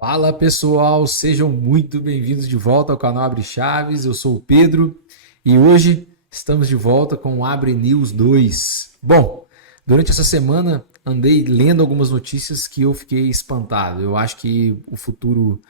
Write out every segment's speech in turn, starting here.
Fala pessoal, sejam muito bem-vindos de volta ao canal Abre Chaves. Eu sou o Pedro e hoje estamos de volta com o Abre News 2. Bom, durante essa semana andei lendo algumas notícias que eu fiquei espantado. Eu acho que o futuro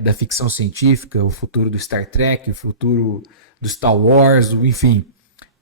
da ficção científica, o futuro do Star Trek, o futuro do Star Wars, enfim,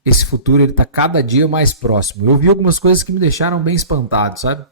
esse futuro ele está cada dia mais próximo. Eu vi algumas coisas que me deixaram bem espantado, sabe?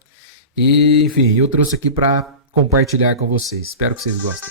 E, enfim, eu trouxe aqui para compartilhar com vocês. Espero que vocês gostem.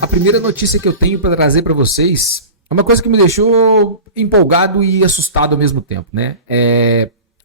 A primeira notícia que eu tenho para trazer para vocês é uma coisa que me deixou empolgado e assustado ao mesmo tempo, né?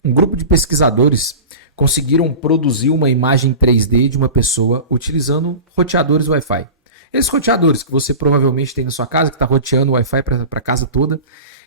Um grupo de pesquisadores conseguiram produzir uma imagem 3D de uma pessoa utilizando roteadores Wi-Fi. Esses roteadores que você provavelmente tem na sua casa, que está roteando o Wi-Fi para a casa toda,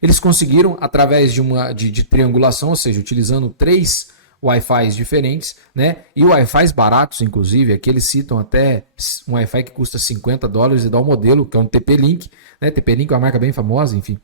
eles conseguiram, através de triangulação, ou seja, utilizando 3 Wi-Fis diferentes, né? E Wi-Fis baratos, inclusive, aqui eles citam até um Wi-Fi que custa $50 e dá um modelo, que é um TP-Link, né? TP-Link é uma marca bem famosa, enfim.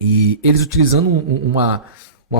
E eles utilizando uma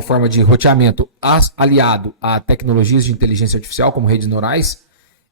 forma de roteamento aliado a tecnologias de inteligência artificial, como redes neurais,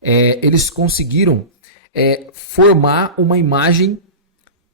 eles conseguiram formar uma imagem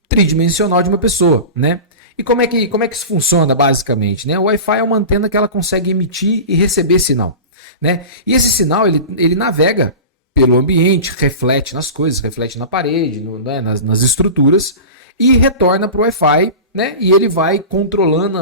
tridimensional de uma pessoa, né? E como é que isso funciona basicamente, né? O Wi-Fi é uma antena que ela consegue emitir e receber sinal, né? E esse sinal ele navega pelo ambiente, reflete nas coisas, reflete na parede, nas estruturas e retorna para o Wi-Fi, né? E ele vai controlando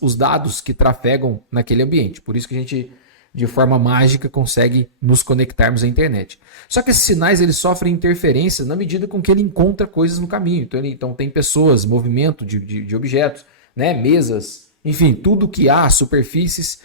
os dados que trafegam naquele ambiente. Por isso que a gente, de forma mágica, consegue nos conectarmos à internet. Só que esses sinais eles sofrem interferência na medida com que ele encontra coisas no caminho. Então tem pessoas, movimento de objetos, né? Mesas, enfim, tudo que há, superfícies.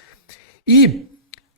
E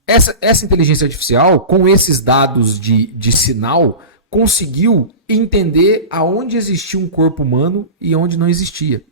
essa inteligência artificial, com esses dados de sinal, conseguiu entender aonde existia um corpo humano e onde não existia.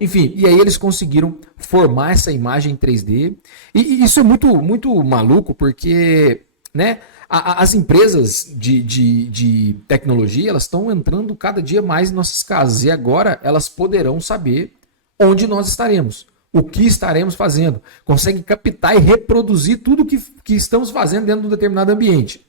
Enfim, e aí eles conseguiram formar essa imagem em 3D. E isso é muito maluco, porque, né, as empresas de tecnologia elas estão entrando cada dia mais em nossas casas. E agora elas poderão saber onde nós estaremos, o que estaremos fazendo. Conseguem captar e reproduzir tudo que estamos fazendo dentro de um determinado ambiente.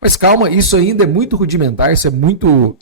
Mas calma, isso ainda é muito rudimentar, isso é muito...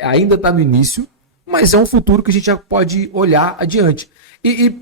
ainda está no início, mas é um futuro que a gente já pode olhar adiante. E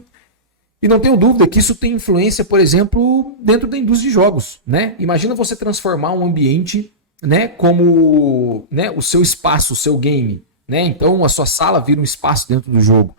não tenho dúvida que isso tem influência, por exemplo, dentro da indústria de jogos, né? Imagina você transformar um ambiente, né, como, né, o seu espaço, o seu game, né? Então a sua sala vira um espaço dentro do jogo.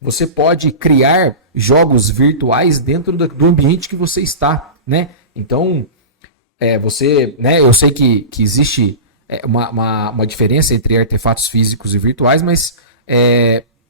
Você pode criar jogos virtuais dentro do ambiente que você está, né? Então né, eu sei que existe uma diferença entre artefatos físicos e virtuais, mas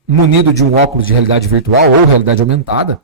munido de um óculos de realidade virtual ou realidade aumentada,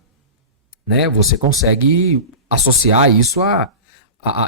né, você consegue associar isso a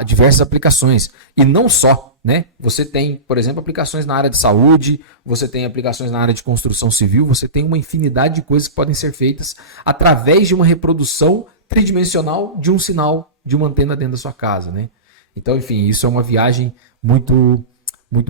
diversas aplicações. E não só, né? Você tem, por exemplo, aplicações na área de saúde, você tem aplicações na área de construção civil, você tem uma infinidade de coisas que podem ser feitas através de uma reprodução tridimensional de um sinal de uma antena dentro da sua casa, né? Então, enfim, isso é uma viagem muito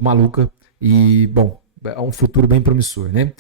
maluca e, bom, é um futuro bem promissor, né?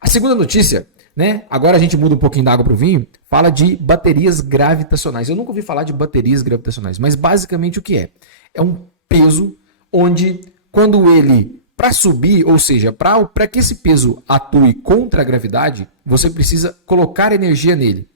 A segunda notícia, né? Agora a gente muda um pouquinho da água para o vinho, fala de baterias gravitacionais. Eu nunca ouvi falar de baterias gravitacionais, mas basicamente o que é? É um peso onde, quando ele, para subir, ou seja, para que esse peso atue contra a gravidade, você precisa colocar energia nele.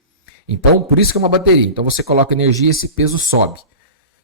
Então, por isso que é uma bateria. Então você coloca energia e esse peso sobe.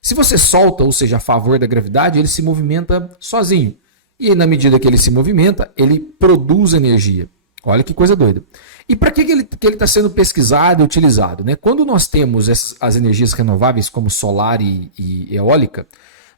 Se você solta, ou seja, a favor da gravidade, ele se movimenta sozinho. E na medida que ele se movimenta, ele produz energia. Olha que coisa doida. E para que ele está sendo pesquisado e utilizado, né? Quando nós temos as energias renováveis, como solar e eólica,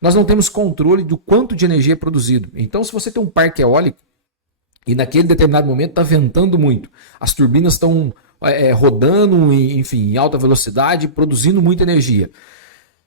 nós não temos controle do quanto de energia é produzido. Então, se você tem um parque eólico e naquele determinado momento está ventando muito, as turbinas estão rodando em alta velocidade, produzindo muita energia.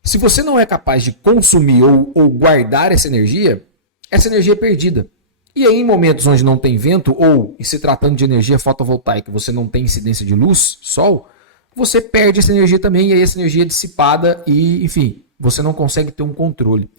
Se você não é capaz de consumir ou guardar essa energia é perdida. E aí, em momentos onde não tem vento, ou se tratando de energia fotovoltaica, você não tem incidência de luz, sol, você perde essa energia também, e aí essa energia é dissipada e, enfim, você não consegue ter um controle.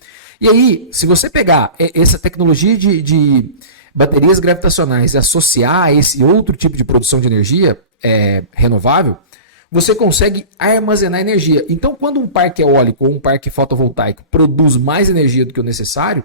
E aí, se você pegar essa tecnologia de baterias gravitacionais e associar a esse outro tipo de produção de energia renovável, você consegue armazenar energia. Então, quando um parque eólico ou um parque fotovoltaico produz mais energia do que o necessário,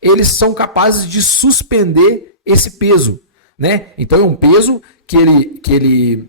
eles são capazes de suspender esse peso, né? Então, é um peso que ele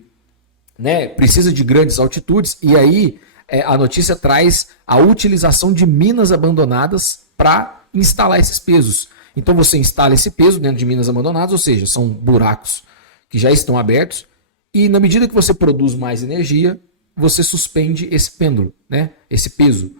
né, precisa de grandes altitudes, e aí a notícia traz a utilização de minas abandonadas para instalar esses pesos. Então você instala esse peso dentro de minas abandonadas, ou seja, são buracos que já estão abertos, e na medida que você produz mais energia, você suspende esse pêndulo, né, esse peso.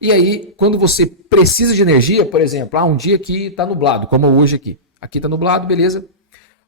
E aí, quando você precisa de energia, por exemplo, um dia que está nublado, como hoje aqui. Aqui está nublado, beleza.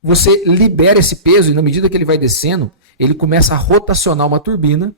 Você libera esse peso e na medida que ele vai descendo, ele começa a rotacionar uma turbina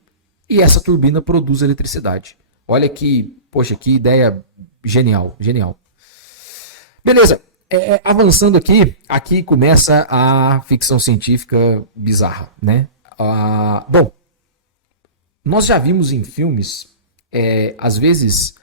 e essa turbina produz eletricidade. Olha que, poxa, que ideia genial, genial. Beleza, avançando aqui começa a ficção científica bizarra, né? Bom, nós já vimos em filmes, às vezes,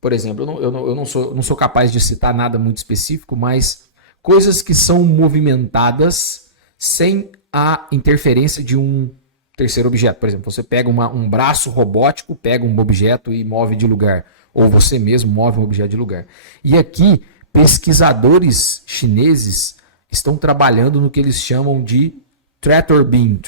por exemplo, eu não sou capaz de citar nada muito específico, mas coisas que são movimentadas sem a interferência de um terceiro objeto. Por exemplo, você pega um braço robótico, pega um objeto e move de lugar. Ou você mesmo move um objeto de lugar. E aqui, pesquisadores chineses estão trabalhando no que eles chamam de tractor beam,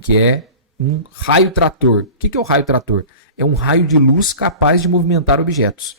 que é um raio trator. O que é o raio trator? É um raio de luz capaz de movimentar objetos.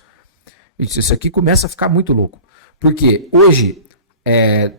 Isso aqui começa a ficar muito louco. Porque hoje,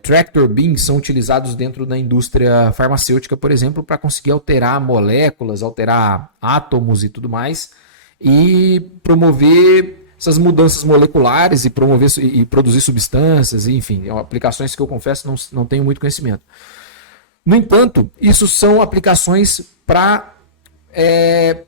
tractor beams são utilizados dentro da indústria farmacêutica, por exemplo, para conseguir alterar moléculas, alterar átomos e tudo mais, e promover essas mudanças moleculares e produzir substâncias, enfim, aplicações que eu confesso não tenho muito conhecimento. No entanto, isso são aplicações para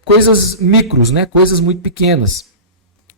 coisas micros, né? Coisas muito pequenas.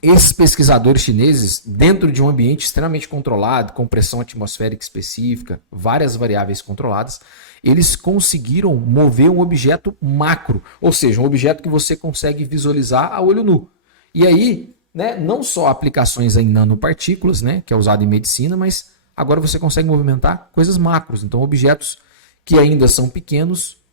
Esses pesquisadores chineses, dentro de um ambiente extremamente controlado, com pressão atmosférica específica, várias variáveis controladas, eles conseguiram mover um objeto macro, ou seja, um objeto que você consegue visualizar a olho nu. E aí, né, não só aplicações em nanopartículas, né, que é usado em medicina, mas agora você consegue movimentar coisas macros, então objetos que ainda são pequenos,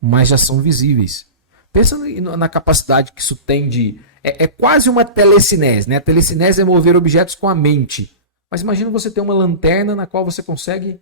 mas já são visíveis. Pensa na capacidade que isso tem de... É quase uma telecinese, né? A telecinese é mover objetos com a mente. Mas imagina você ter uma lanterna na qual você consegue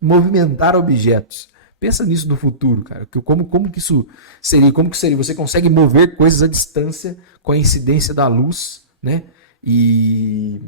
movimentar objetos. Pensa nisso no futuro, cara. Como que isso seria? Como que seria? Você consegue mover coisas à distância com a incidência da luz, né? E,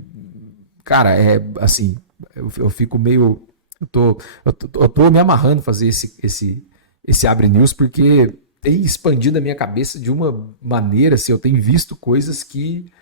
cara, assim, eu fico meio... Eu tô me amarrando a fazer esse Abre News, porque tem expandido a minha cabeça de uma maneira, assim, eu tenho visto coisas que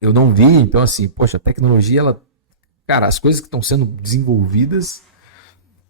eu não vi. Então, assim, poxa, a tecnologia, cara, as coisas que estão sendo desenvolvidas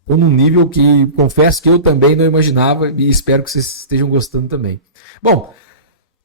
estão num nível que, confesso que eu também não imaginava, e espero que vocês estejam gostando também. Bom,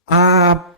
a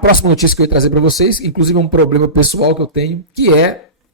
próxima notícia que eu ia trazer para vocês, inclusive é um problema pessoal que eu tenho, que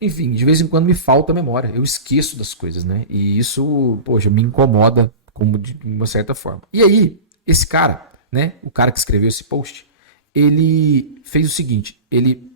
enfim, de vez em quando me falta a memória, eu esqueço das coisas, né? E isso, poxa, me incomoda de uma certa forma. E aí, esse cara, né, o cara que escreveu esse post, ele fez o seguinte, ele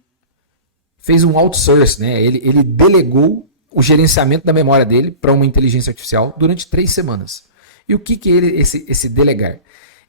fez um outsource, né? Ele delegou o gerenciamento da memória dele para uma inteligência artificial durante 3 semanas. E o que é esse delegar?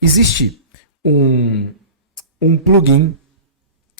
Existe um plugin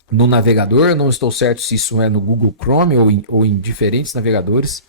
no navegador, não estou certo se isso é no Google Chrome ou em diferentes navegadores,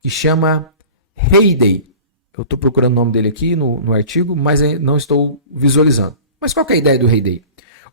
que chama Heyday. Eu estou procurando o nome dele aqui no artigo, mas não estou visualizando. Mas qual que é a ideia do Heyday?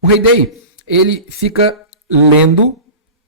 O Heyday, ele fica lendo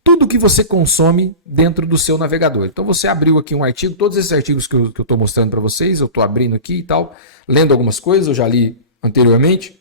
tudo que você consome dentro do seu navegador. Então você abriu aqui um artigo, todos esses artigos que eu estou mostrando para vocês, eu estou abrindo aqui e tal, lendo algumas coisas, eu já li anteriormente.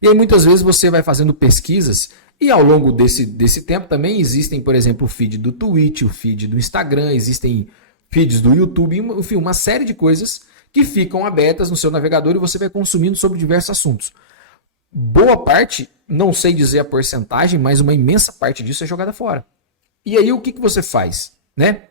E aí muitas vezes você vai fazendo pesquisas e ao longo desse tempo também existem, por exemplo, o feed do Twitch, o feed do Instagram, existem feeds do YouTube, enfim, uma série de coisas que ficam abertas no seu navegador e você vai consumindo sobre diversos assuntos. Boa parte, não sei dizer a porcentagem, mas uma imensa parte disso é jogada fora. E aí o que você faz, né?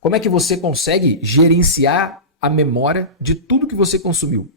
Como é que você consegue gerenciar a memória de tudo que você consumiu?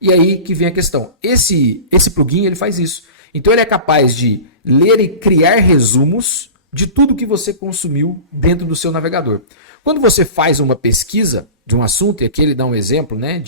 E aí que vem a questão. Esse plugin, ele faz isso. Então ele é capaz de ler e criar resumos de tudo que você consumiu dentro do seu navegador. Quando você faz uma pesquisa de um assunto, e aqui ele dá um exemplo, né,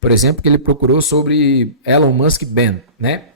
por exemplo, que ele procurou sobre Elon Musk Ban, né?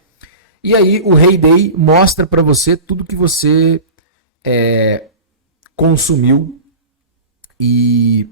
E aí o Hey Day mostra para você tudo que você consumiu e,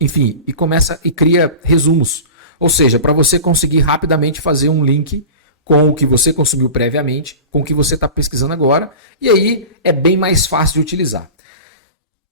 enfim, e começa e cria resumos. Ou seja, para você conseguir rapidamente fazer um link com o que você consumiu previamente, com o que você está pesquisando agora, e aí é bem mais fácil de utilizar.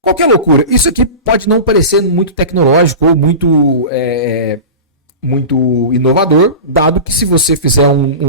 Qualquer loucura. Isso aqui pode não parecer muito tecnológico ou muito inovador, dado que se você fizer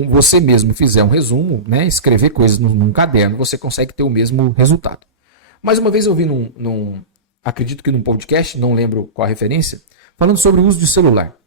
você mesmo fizer um resumo, né, escrever coisas num caderno, você consegue ter o mesmo resultado. Mais uma vez eu vi acredito que num podcast, não lembro qual a referência, falando sobre o uso de celular.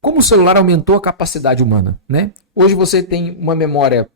Como o celular aumentou a capacidade humana, né? Hoje você tem uma memória,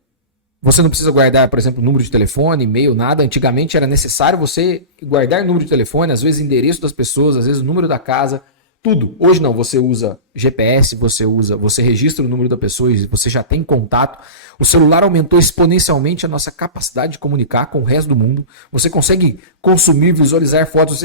você não precisa guardar, por exemplo, número de telefone, e-mail, nada. Antigamente era necessário você guardar número de telefone, às vezes endereço das pessoas, às vezes o número da casa, tudo. Hoje não, você usa GPS, você registra o número da pessoa e você já tem contato. O celular aumentou exponencialmente a nossa capacidade de comunicar com o resto do mundo. Você consegue consumir, visualizar fotos.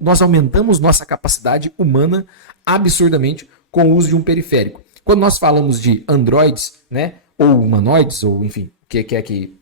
Nós aumentamos nossa capacidade humana absurdamente com o uso de um periférico. Quando nós falamos de androids, né, ou humanoides, ou enfim, o que quer que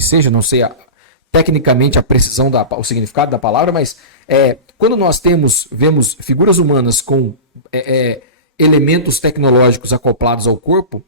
seja, não sei tecnicamente a precisão, o significado da palavra, mas quando nós vemos figuras humanas com elementos tecnológicos acoplados ao corpo,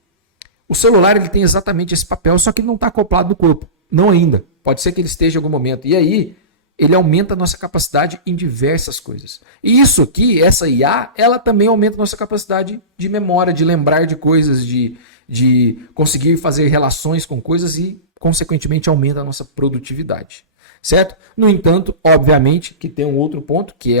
o celular ele tem exatamente esse papel, só que ele não está acoplado no corpo. Não ainda. Pode ser que ele esteja em algum momento. E aí, ele aumenta a nossa capacidade em diversas coisas. E isso aqui, essa IA, ela também aumenta a nossa capacidade de memória, de lembrar de coisas, de conseguir fazer relações com coisas e, consequentemente, aumenta a nossa produtividade. Certo? No entanto, obviamente, que tem um outro ponto, que é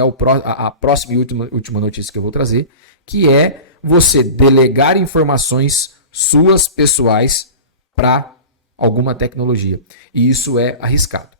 a próxima e última notícia que eu vou trazer, que é você delegar informações suas pessoais para alguma tecnologia. E isso é arriscado.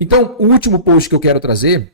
Então, o último post que eu quero trazer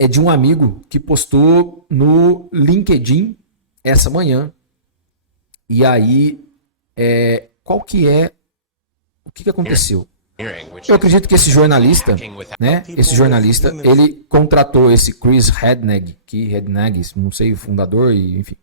é de um amigo que postou no LinkedIn essa manhã. E aí, o que aconteceu? Eu acredito que esse jornalista, né? Esse jornalista, ele contratou esse Chris Hednag, não sei, o fundador, enfim.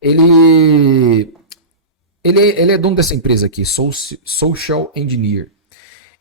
Ele é dono dessa empresa aqui, Social Engineer.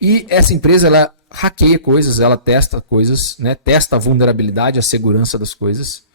E essa empresa, ela hackeia coisas, ela testa coisas, né? Testa a vulnerabilidade, a segurança das coisas,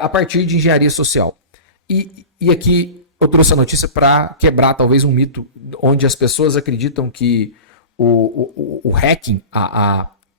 a partir de engenharia social. E aqui eu trouxe a notícia para quebrar talvez um mito, onde as pessoas acreditam que o hacking,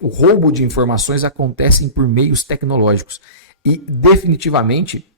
o roubo de informações acontecem por meios tecnológicos. E definitivamente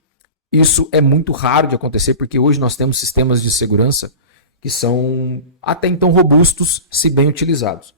isso é muito raro de acontecer, porque hoje nós temos sistemas de segurança que são até então robustos, se bem utilizados.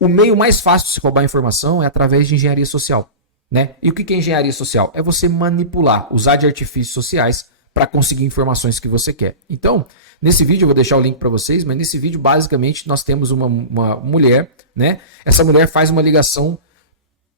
O meio mais fácil de se roubar informação é através de engenharia social, né? E o que é engenharia social? É você manipular, usar de artifícios sociais para conseguir informações que você quer. Então, nesse vídeo, eu vou deixar o link para vocês, mas nesse vídeo, basicamente, nós temos uma mulher, né? Essa mulher faz uma ligação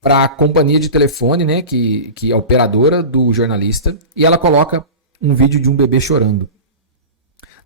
para a companhia de telefone, né? Que é a operadora do jornalista, e ela coloca um vídeo de um bebê chorando.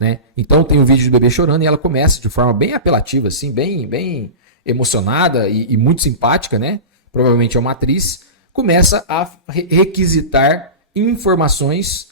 Né? Então tem um vídeo do bebê chorando e ela começa de forma bem apelativa, assim, bem emocionada e muito simpática, né? Provavelmente é uma atriz, começa a requisitar informações.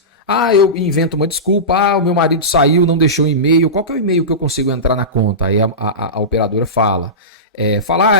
Eu invento uma desculpa, o meu marido saiu, não deixou o e-mail, qual que é o e-mail que eu consigo entrar na conta? Aí a operadora fala,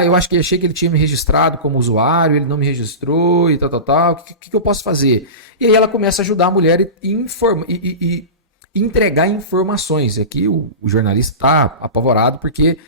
eu acho que achei que ele tinha me registrado como usuário, ele não me registrou e tal, o que eu posso fazer? E aí ela começa a ajudar a mulher e entregar informações. Aqui o jornalista está apavorado porque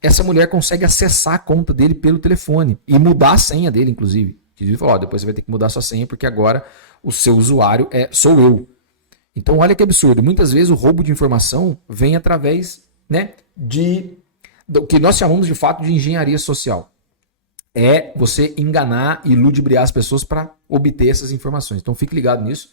essa mulher consegue acessar a conta dele pelo telefone e mudar a senha dele, inclusive. Ele falou, depois você vai ter que mudar sua senha porque agora o seu usuário sou eu. Então olha que absurdo. Muitas vezes o roubo de informação vem através, né, do que nós chamamos de fato de engenharia social. É você enganar e ludibriar as pessoas para obter essas informações. Então fique ligado nisso.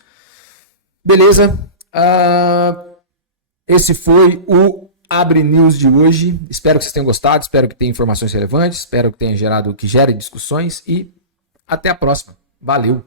Beleza? Esse foi o Abre News de hoje. Espero que vocês tenham gostado, espero que tenha informações relevantes, espero que tenha gerado, que gere discussões e até a próxima. Valeu!